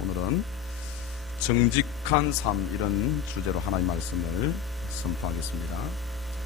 오늘은 정직한 삶, 이런 주제로 하나님의 말씀을 선포하겠습니다.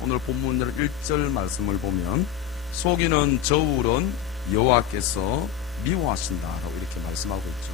오늘 본문 1절 말씀을 보면 속이는 저울은 여호와께서 미워하신다라고 이렇게 말씀하고 있죠.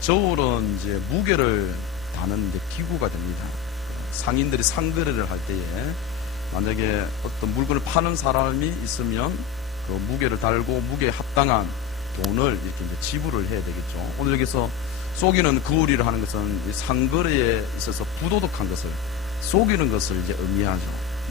저울은 이제 무게를 다는 기구가 됩니다. 상인들이 상거래를 할 때에 만약에 어떤 물건을 파는 사람이 있으면 그 무게를 달고 무게에 합당한 돈을 이렇게 이제 지불을 해야 되겠죠. 오늘 여기서 속이는 거울이라 하는 것은 상거래에 있어서 부도덕한 것을, 속이는 것을 이제 의미하죠.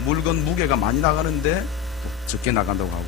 물건 무게가 많이 나가는데 또 적게 나간다고 하고,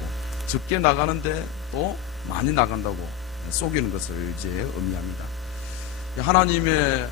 적게 나가는데 또 많이 나간다고 속이는 것을 이제 의미합니다. 하나님의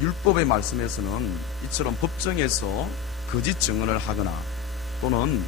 율법의 말씀에서는 이처럼 법정에서 거짓 증언을 하거나 또는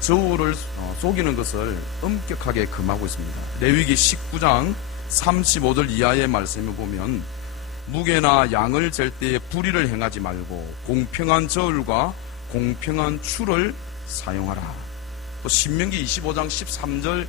저울을 속이는 것을 엄격하게 금하고 있습니다. 레위기 19장 35절 이하의 말씀을 보면 무게나 양을 잴 때에 불의를 행하지 말고 공평한 저울과 공평한 추를 사용하라. 또 신명기 25장 13절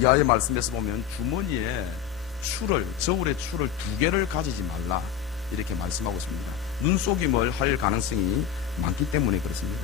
이하의 말씀에서 보면 주머니에 추를, 저울의 추를 2개를 가지지 말라, 이렇게 말씀하고 있습니다. 눈속임을 할 가능성이 많기 때문에 그렇습니다.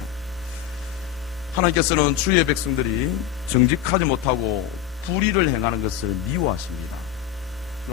하나님께서는 주의 백성들이 정직하지 못하고 불의를 행하는 것을 미워하십니다.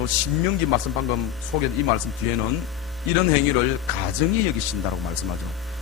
신명기 말씀 방금 소개한 이 말씀 뒤에는 이런 행위를 가증히 여기신다고 말씀하죠.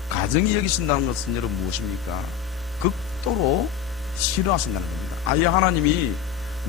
가증히 여기신다는 것은 여러분 무엇입니까? 극도로 싫어하신다는 겁니다. 아예 하나님이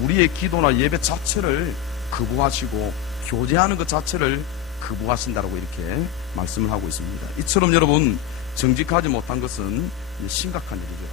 우리의 기도나 예배 자체를 거부하시고 교제하는 것 자체를 거부하신다고 이렇게 말씀을 하고 있습니다. 이처럼 여러분 정직하지 못한 것은 심각한 일이죠.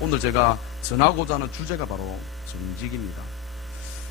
오늘 제가 전하고자 하는 주제가 바로 정직입니다.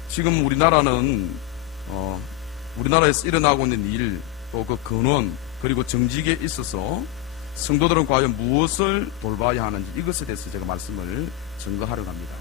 지금 우리나라는 우리나라에서 일어나고 있는 일, 또 그 근원, 그리고 정직에 있어서 성도들은 과연 무엇을 돌봐야 하는지, 이것에 대해서 제가 말씀을 전거하려고 합니다.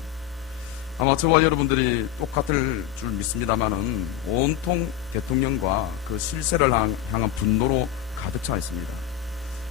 아마 저와 여러분들이 똑같을 줄 믿습니다만은 온통 대통령과 그 실세를 향한 분노로 가득 차 있습니다.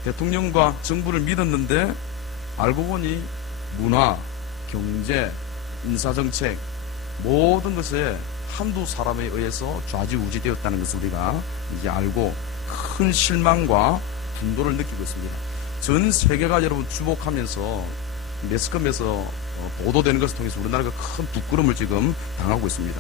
대통령과 정부를 믿었는데 알고 보니 문화, 경제, 인사정책 모든 것에 한두 사람에 의해서 좌지우지 되었다는 것을 우리가 이제 알고 큰 실망과 분노를 느끼고 있습니다. 전 세계가 여러분 주목하면서 매스컴에서 보도되는 것을 통해서 우리나라가 큰 부끄러움을 지금 당하고 있습니다.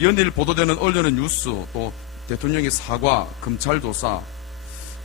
연일 보도되는 언론의 뉴스, 또 대통령의 사과, 검찰 조사,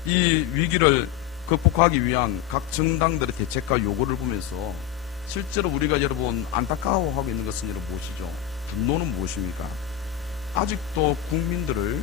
이 위기를 극복하기 위한 각 정당들의 대책과 요구를 보면서 실제로 우리가 여러분 안타까워하고 있는 것은 여러분 무엇이죠? 분노는 무엇입니까? 아직도 국민들을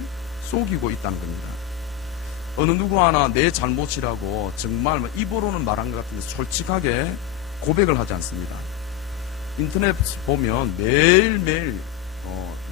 속이고 있다는 겁니다. 어느 누구 하나 내 잘못이라고 정말 입으로는 말한 것 같은데 솔직하게 고백을 하지 않습니다. 인터넷 보면 매일매일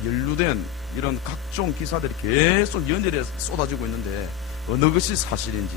연루된 이런 각종 기사들이 계속 연일에 쏟아지고 있는데 어느 것이 사실인지,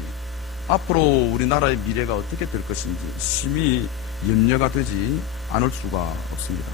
앞으로 우리나라의 미래가 어떻게 될 것인지 심히 염려가 되지 않을 수가 없습니다.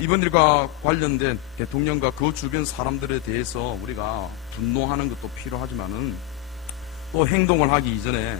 이번 일과 관련된 대통령과 그 주변 사람들에 대해서 우리가 분노하는 것도 필요하지만은 또 행동을 하기 이전에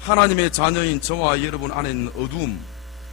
하나님의 자녀인 저와 여러분 안에 있는 어두움,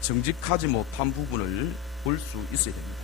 정직하지 못한 부분을 볼 수 있어야 됩니다.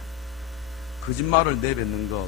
거짓말을 내뱉는 것,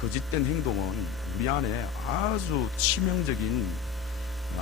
거짓된 행동은 우리 안에 아주 치명적인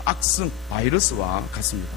악성 바이러스와 같습니다.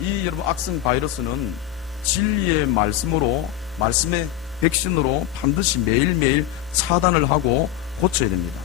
이 여러분 악성 바이러스는 진리의 말씀으로, 말씀의 백신으로 반드시 매일매일 차단을 하고 고쳐야 됩니다.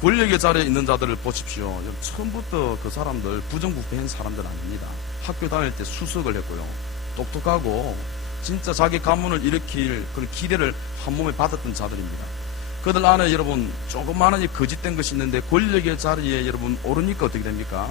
권력의 자리에 있는 자들을 보십시오. 처음부터 그 사람들 부정부패한 사람들 아닙니다. 학교 다닐 때 수석을 했고요. 똑똑하고 진짜 자기 가문을 일으킬 그런 기대를 한 몸에 받았던 자들입니다. 그들 안에 여러분 조그마한 거짓된 것이 있는데 권력의 자리에 여러분 오르니까 어떻게 됩니까?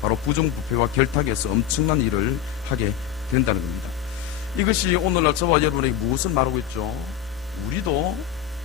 바로 부정부패와 결탁해서 엄청난 일을 하게 된다는 겁니다. 이것이 오늘날 저와 여러분에게 무엇을 말하고 있죠? 우리도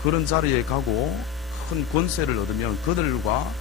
그런 자리에 가고 큰 권세를 얻으면 그들과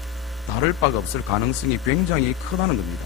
다를 바가 없을 가능성이 굉장히 크다는 겁니다.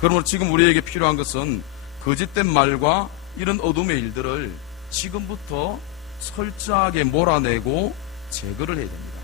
그러므로 지금 우리에게 필요한 것은 거짓된 말과 이런 어둠의 일들을 지금부터 철저하게 몰아내고 제거를 해야 됩니다.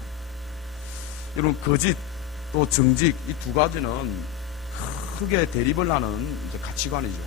여러분, 거짓 또 정직, 이 두 가지는 크게 대립을 하는 가치관이죠.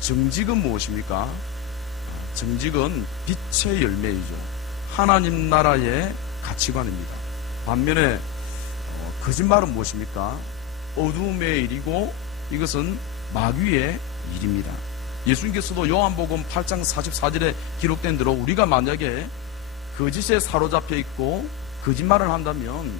정직은 무엇입니까? 정직은 빛의 열매이죠. 하나님 나라의 가치관입니다. 반면에 거짓말은 무엇입니까? 어두움의 일이고 이것은 마귀의 일입니다. 예수님께서도 요한복음 8장 44절에 기록된 대로 우리가 만약에 거짓에 사로잡혀 있고 거짓말을 한다면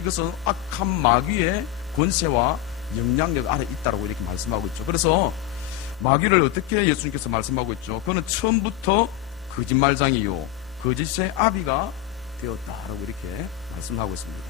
이것은 악한 마귀의 권세와 영향력 아래 있다고 이렇게 말씀하고 있죠. 그래서 마귀를 어떻게 예수님께서 말씀하고 있죠? 그는 처음부터 거짓말장이요 거짓의 아비가 되었다라고 이렇게 말씀하고 있습니다.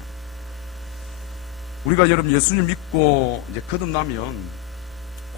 우리가 여러분 예수님 믿고 이제 거듭나면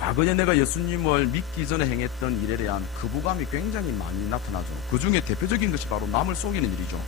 과거에 내가 예수님을 믿기 전에 행했던 일에 대한 거부감이 굉장히 많이 나타나죠. 그 중에 대표적인 것이 바로 남을 속이는 일이죠.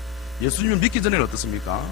예수님을 믿기 전에는 어떻습니까?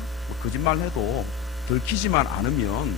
거짓말해도 들키지만 않으면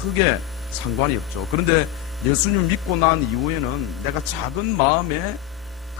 크게 상관이 없죠. 그런데 예수님을 믿고 난 이후에는 내가 작은 마음에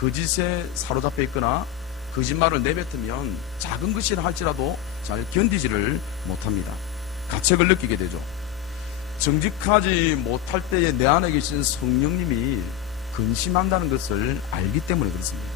거짓에 사로잡혀 있거나 거짓말을 내뱉으면 작은 것이라 할지라도 잘 견디지를 못합니다. 가책을 느끼게 되죠. 정직하지 못할 때에 내 안에 계신 성령님이 근심한다는 것을 알기 때문에 그렇습니다.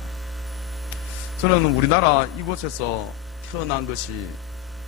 저는 우리나라 이곳에서 태어난 것이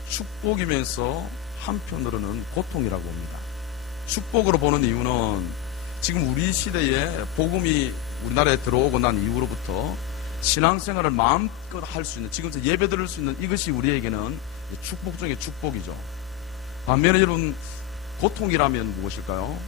축복이면서 한편으로는 고통이라고 봅니다. 축복으로 보는 이유는 지금 우리 시대에 복음이 우리나라에 들어오고 난 이후로부터 신앙생활을 마음껏 할 수 있는, 지금 예배 드릴 수 있는 이것이 우리에게는 축복 중에 축복이죠. 반면에 여러분, 고통이라면 무엇일까요?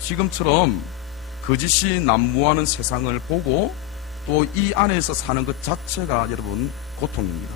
지금처럼 거짓이 난무하는 세상을 보고 또 이 안에서 사는 것 자체가 여러분 고통입니다.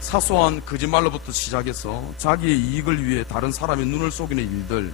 사소한 거짓말로부터 시작해서 자기의 이익을 위해 다른 사람의 눈을 속이는 일들,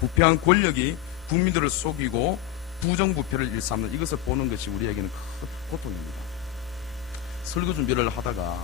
부패한 권력이 국민들을 속이고 부정부패를 일삼는 이것을 보는 것이 우리에게는 큰 고통입니다. 설교 준비를 하다가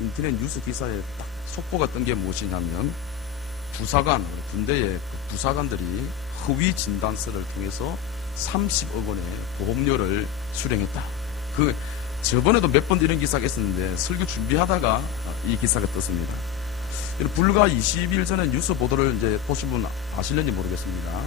인터넷 뉴스 기사에 딱 속보가 뜬 게 무엇이냐면 부사관, 군대의 부사관들이 허위 진단서를 통해서 30억 원의 보험료를 수령했다. 저번에도 몇 번 이런 기사가 있었는데 설교 준비하다가 이 기사가 떴습니다. 불과 20일 전에 뉴스 보도를 이제 보신 분 아실는지 모르겠습니다.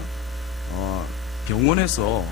병원에서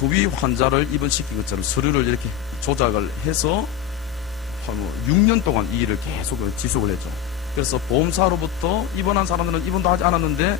허위 환자를 입원시킨 것처럼 서류를 이렇게 조작을 해서 6년 동안 이 일을 계속 지속을 했죠. 그래서 보험사로부터 입원한 사람들은 입원도 하지 않았는데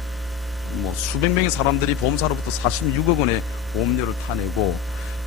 수백 명의 사람들이 보험사로부터 46억 원의 보험료를 타내고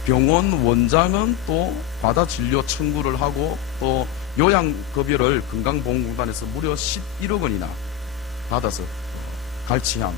병원 원장은 또 과다 진료 청구를 하고 또 요양급여를 건강보험공단에서 무려 11억 원이나 받아서 갈취한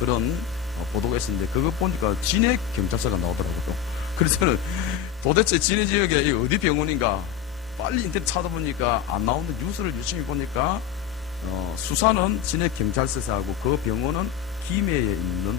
그런 보도가 있었는데 그거 보니까 진해 경찰서가 나오더라고요. 그래서 저는 도대체 진해 지역에 어디 병원인가 빨리 인터넷 찾아보니까 안 나오는 뉴스를 유심히 보니까 수사는 진해 경찰서에서 하고 그 병원은 김해에 있는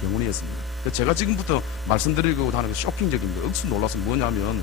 병원이었습니다. 제가 지금부터 말씀드리고 하는 게 쇼킹적입니다. 억수 놀라서 뭐냐면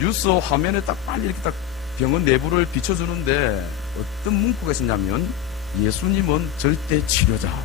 뉴스 화면에 딱 빨리 이렇게 딱 병원 내부를 비춰주는데 어떤 문구가 있었냐면 예수님은 절대 치료자.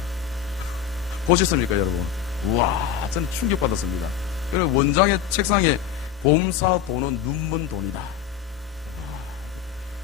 보셨습니까 여러분? 우와, 저는 충격받았습니다. 그리고 원장의 책상에 보험사 돈은 눈먼 돈이다.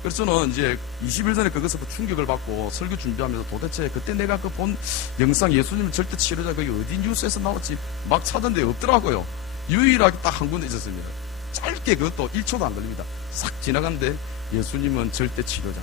그래서 저는 이제 20일 전에 그것을 충격을 받고 설교 준비하면서 도대체 그때 내가 그 본 영상 예수님 절대 치료자 그게 어디 뉴스에서 나왔지 막 찾았는데 없더라고요. 유일하게 딱 한 군데 있었습니다. 짧게 그것도 1초도 안 걸립니다. 싹 지나갔는데 예수님은 절대 치료자.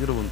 여러분,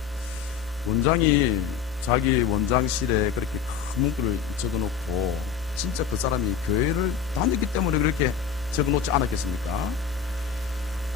원장이 자기 원장실에 그렇게 큰 문구를 적어놓고 진짜 그 사람이 교회를 다녔기 때문에 그렇게 적어놓지 않았겠습니까?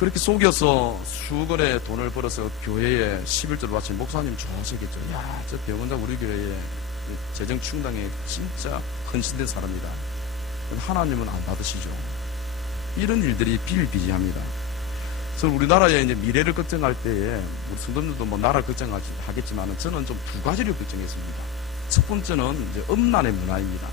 그렇게 속여서 수억 원의 돈을 벌어서 교회에 11조를 바친 목사님 좋아하시겠죠. 야, 저 병원장 우리 교회에 재정 충당에 진짜 헌신된 사람이다. 하나님은 안 받으시죠. 이런 일들이 비일비재합니다. 저는 우리나라의 이제 미래를 걱정할 때에 우리 성도님들도 나라 걱정하겠지만 저는 좀 두 가지를 걱정했습니다. 첫 번째는 이제 음란의 문화입니다.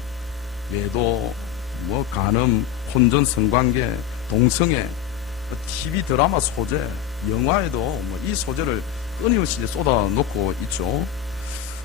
외도, 간음, 혼전 성관계, 동성애, TV 드라마 소재, 영화에도 이 소재를 끊임없이 쏟아놓고 있죠.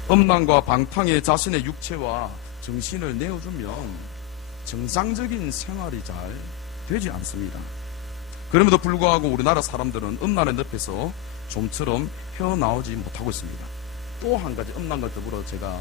음란과 방탕에 자신의 육체와 정신을 내어주면 정상적인 생활이 잘 되지 않습니다. 그럼에도 불구하고 우리나라 사람들은 음란의 늪에서 좀처럼 헤어나오지 못하고 있습니다. 또 한 가지 음란과 더불어 제가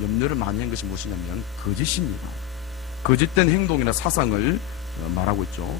염려를 많이 한 것이 무엇이냐면 거짓입니다. 거짓된 행동이나 사상을 말하고 있죠.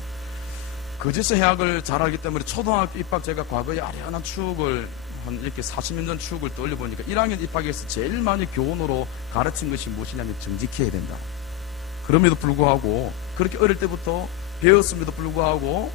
거짓의 해악을 잘 알기 때문에 초등학교 입학 제가 과거에 아련한 추억을 한 이렇게 40년 전 추억을 떠올려보니까 1학년 입학에서 제일 많이 교훈으로 가르친 것이 무엇이냐면 정직해야 된다. 그럼에도 불구하고 그렇게 어릴 때부터 배웠음에도 불구하고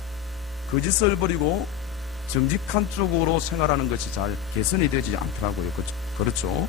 거짓을 버리고 정직한 쪽으로 생활하는 것이 잘 개선이 되지 않더라고요. 그렇죠.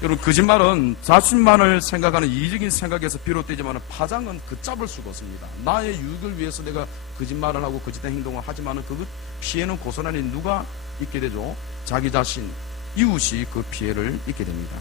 여러분, 거짓말은 자신만을 생각하는 이기적인 생각에서 비롯되지만 파장은 걷잡을 수가 없습니다. 나의 유익을 위해서 내가 거짓말을 하고 거짓된 행동을 하지만 그 피해는 고스란히 누가 입게 되죠? 자기 자신, 이웃이 그 피해를 입게 됩니다.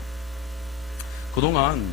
그동안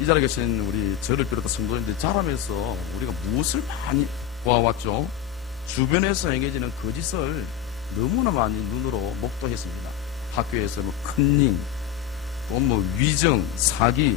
이 자리에 계신 우리 저를 비롯한 성도님들이 자라면서 우리가 무엇을 많이 보아왔죠? 주변에서 행해지는 거짓을 너무나 많이 눈으로 목도했습니다. 학교에서 큰닝, 또 위정, 사기,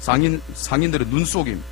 상인들의 눈속임,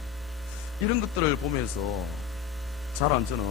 이런 것들을 보면서 자란 저는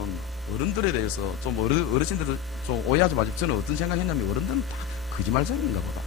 어른들에 대해서 좀 어르신들을 좀 오해하지 마시고 저는 어떤 생각했냐면 어른들은 다 거짓말쟁이인가 보다.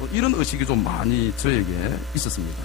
또 이런 의식이 좀 많이 저에게 있었습니다.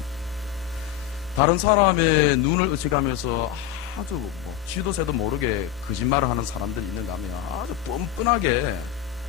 다른 사람의 눈을 의식하면서 아주 쥐도새도 모르게 거짓말을 하는 사람들이 있는가 하면 아주 뻔뻔하게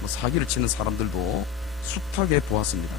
사기를 치는 사람들도 숱하게 보았습니다.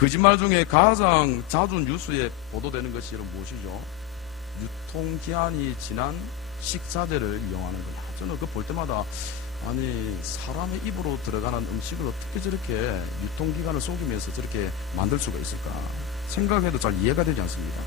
거짓말 중에 가장 자주 뉴스에 보도되는 것이 무엇이죠? 유통기한이 지난 식자재를 이용하는 거냐. 저는 볼 때마다 아니 사람의 입으로 들어가는 음식을 어떻게 저렇게 유통기간을 속이면서 저렇게 만들 수가 있을까 생각해도 잘 이해가 되지 않습니다.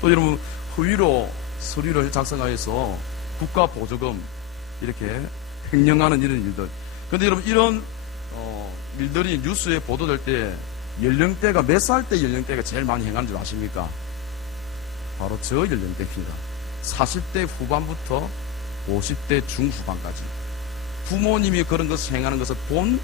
또 여러분, 허위로 서류를 작성하여서 국가보조금 이렇게 횡령하는 이런 일들. 그런데 여러분, 이런 일들이 뉴스에 보도될 때 연령대가 몇 살 때 연령대가 제일 많이 행하는 줄 아십니까? 바로 저 연령대입니다. 40대 후반부터 50대 중후반까지 부모님이 그런 것을 행하는 것을 본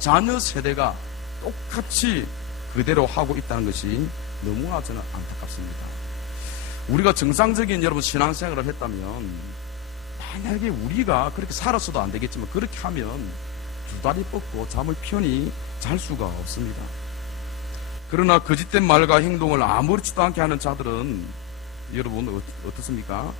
자녀 세대가 똑같이 그대로 하고 있다는 것이 너무나 저는 안타깝습니다. 우리가 정상적인 여러분 신앙생활을 했다면 만약에 우리가 그렇게 살았어도 안 되겠지만 그렇게 하면 두 다리 뻗고 잠을 편히 잘 수가 없습니다. 그러나 거짓된 말과 행동을 아무렇지도 않게 하는 자들은 여러분 어떻습니까?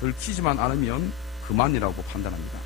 들키지만 않으면 그만이라고 판단합니다.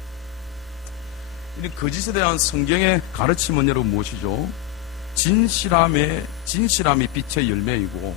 이 거짓에 대한 성경의 가르침은 여러분 무엇이죠? 진실함이 빛의 열매이고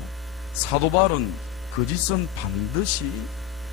사도 바울은 거짓은 반드시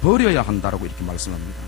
버려야 한다라고 이렇게 말씀합니다.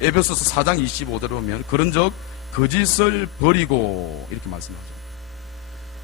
에베소서 4장 25절에 보면 그런즉 거짓을 버리고 이렇게 말씀하죠.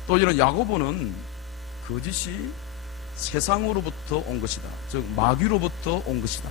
또 이런 야고보는 거짓이 세상으로부터 온 것이다. 즉 마귀로부터 온 것이다.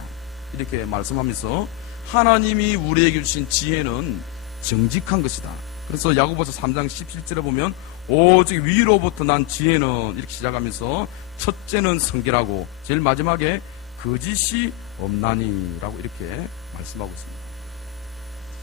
이렇게 말씀하면서 하나님이 우리에게 주신 지혜는 정직한 것이다. 그래서 야고보서 3장 17절에 보면 오직 위로부터 난 지혜는 이렇게 시작하면서 첫째는 성결하고 제일 마지막에 거짓이 없나니라고 이렇게 말씀하고 있습니다.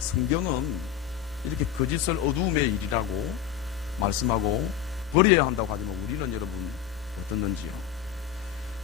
성경은 이렇게 거짓을 어두움의 일이라고 말씀하고 버려야 한다고 하지만 우리는 여러분 어떻는지요?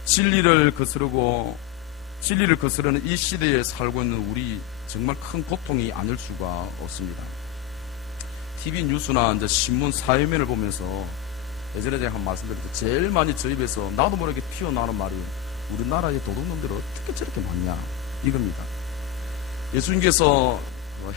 진리를 거스르는 이 시대에 살고 있는 우리 정말 큰 고통이 아닐 수가 없습니다. TV 뉴스나 이제 신문 사회면을 보면서 예전에 제가 한 말씀드렸죠. 제일 많이 저희 입에서 나도 모르게 튀어나오는 말이 우리나라의 도둑놈들은 어떻게 저렇게 많냐 이겁니다. 예수님께서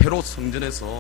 헤롯 성전에서